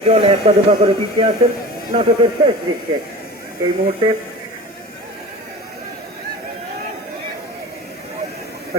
একটা দফা করে পিছিয়ে আছেন নাটকের শেষ দৃশ্যে এই মুহূর্তে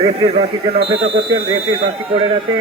রেফরির বাঁশির জন্য অপেক্ষা করছেন। রেফরির বাঁশি পড়ে গেছে,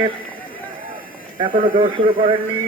এখনো দৌড় শুরু করেননি।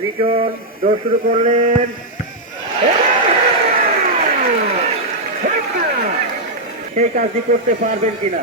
লিটন দৌড় শুরু করলেন, সেই কাজটি করতে পারবেন কিনা।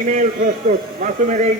ইমেল প্রস্তুত মাসুমের এই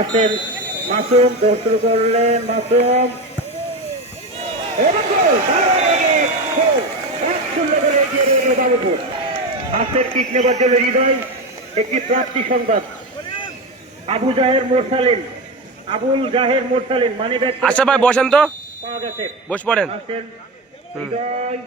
আসেন মাসুম, দৌড় শুরু করলেন মাসুম, হাসের পিক নেবার জন্য হৃদয়। একটি প্রাপ্তি সংবাদ, আবুল জাহের মোরসালিন মানি ব্যাগ। আচ্ছা ভাই বসেন তো, পাওয়া গেছে, বস পড়েন। আসেন হৃদয়,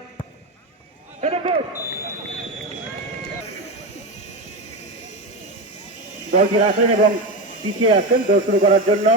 বলটি রাখেন এবং পিছিয়ে আসেন দৌড় শুরু করার জন্য।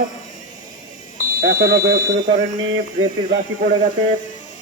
এখনো দৌড় শুরু করেননি, রেফরির বাঁশি পড়ে গেছে,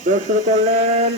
দৌড় শুরু করলেন,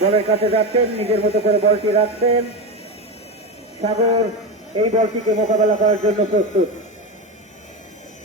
বলের কাছে যাচ্ছেন, নিজের মতো করে বলটি রাখছেন। সাগর এই বলটিকে মোকাবেলা করার জন্য প্রস্তুত।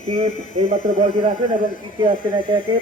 শিব এইমাত্র বলটি রাখলেন এবং পিছিয়ে আসছেন একে একে।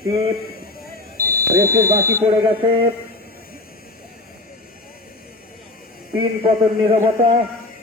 শিব, রেফরির বাঁশি পড়ে গেছে, 3 পতন নীরবতা,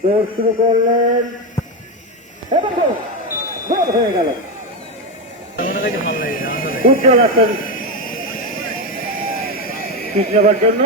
দৌড় শুরু করলেন এবং গোল হয়ে গেল। উজ্জ্বল আছেন পিচ নেবার জন্য,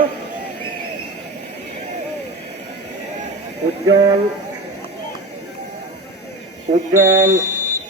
উজ্জ্বল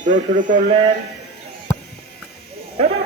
দৌড় শুরু করলেন এবং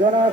জনাব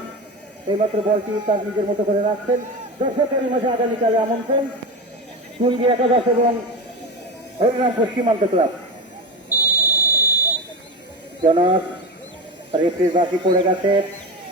এইমাত্র বলটি তার নিজের মতো করে রাখছেন। দর্শকের মাঝে আগামীকালে আমন্ত্রণ টুঙ্গি একাদশ এবং হরিরামপুর সীমান্ত ক্লাব। জনাব রেফরির বাঁশি পড়ে গেছে,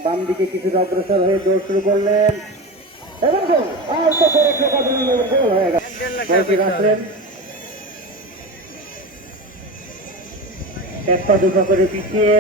বাম দিকে কিছুটা অগ্রসর হয়ে দৌড় শুরু করলেন এবং অল্প করে গোল হয়ে গেল। বলটি রাখলেন, এক পা দুপা করে পিছিয়ে।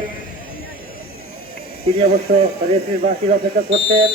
তিনি অবশ্য রেফরির বাঁশির অপেক্ষা করতেন।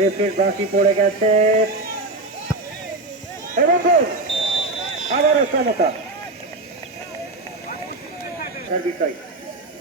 রেফরির বাঁশি পড়ে গেছে এবং আবারও সমতা। বিষয়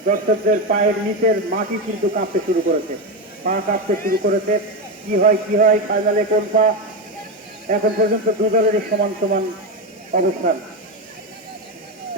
দর্শকদের পায়ের নিচের মাটি কিন্তু কাঁপতে শুরু করেছে, পা কাঁপতে শুরু করেছে। কি হয় ফাইনালে কোন পা? এখন পর্যন্ত দু দলেরই সমান সমান অবস্থান,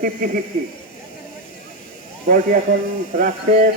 50-50। বলটি এখন রাখছেন,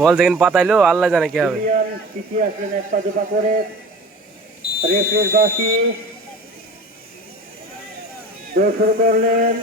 বল দেখেন পাতাইলো, আল্লাহ জানে কি হবে। পিছিয়ে আসলেন এক পা দুপা করে। রেফরির বাঁশি, দৌড় শুরু করলেন,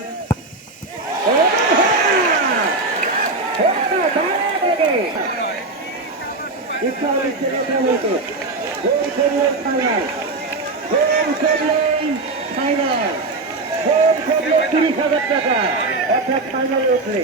ফাইনাল 30,000 টাকা, অর্থাৎ ফাইনালে উঠলে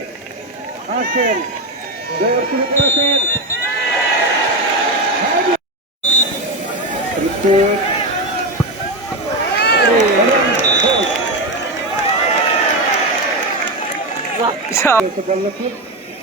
আসেন। দৌড় শুরু করেছেন,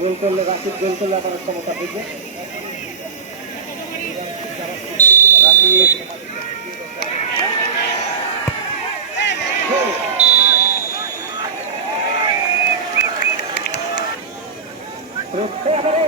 গোল করলে রাশিদ, গোল করলে আমার ক্ষমতা থাকবে। রাশিদ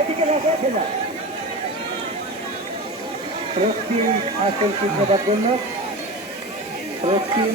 এদিকে লাগাচ্ছে না, রক্তিম আসল শিক্ষার জন্য। রক্তিম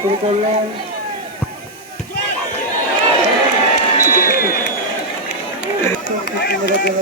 শুরু করলেন,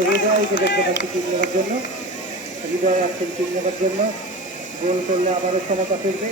হৃদয়কে দেখতে পাচ্ছি কিক নেওয়ার জন্য। হৃদয় আসছেন কিক নেওয়ার জন্য। গোল করলে আবারও সমতা ফিরবে,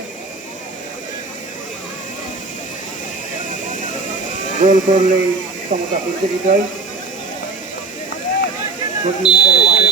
গোল করলেই সমতা ফিরবে। হৃদয়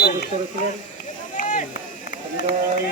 প্রবেশ করেছিলেন, হৃদয়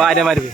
বাইরে মারবে।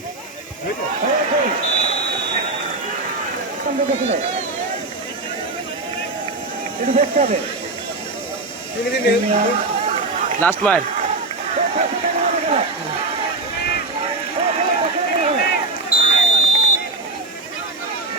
লাস্ট মার,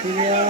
সিনিয়র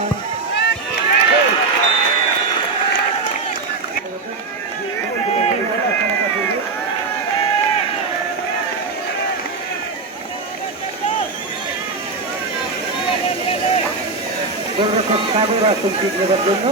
গোলরক্ষক সাগর আসুন ঠিক নেবার জন্য।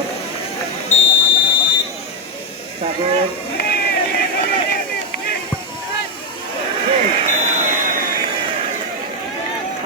সাগর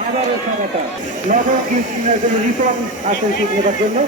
আবারও সমতা নবম কিংসের জন্য রিপন আসুন ঠিক নেবার জন্য।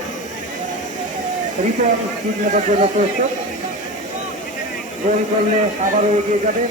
রিপন ঠিক নেবার জন্য প্রস্তুত। গোল করলে আবারও এগিয়ে যাবে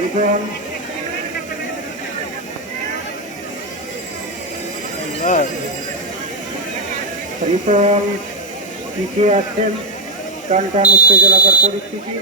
রিপন। রিপন পিছিয়ে আসছেন, টান টান উত্তেজনাকর পরিস্থিতি।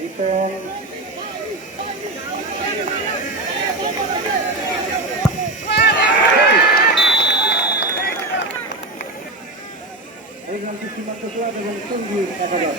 রিপন এই গানটি সীমান্ত ক্লাব এবং সঙ্গীত একাদশ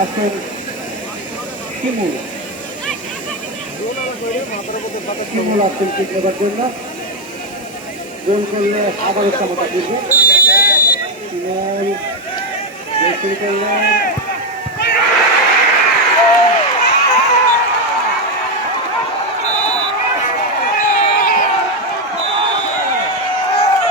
আসছেন শিমুল। শিমুল আসছেন ঠিক নেবার জন্য। গোল করলে আবারও সমতা ফিরবে। শিমুল গোল শুরু করলেন।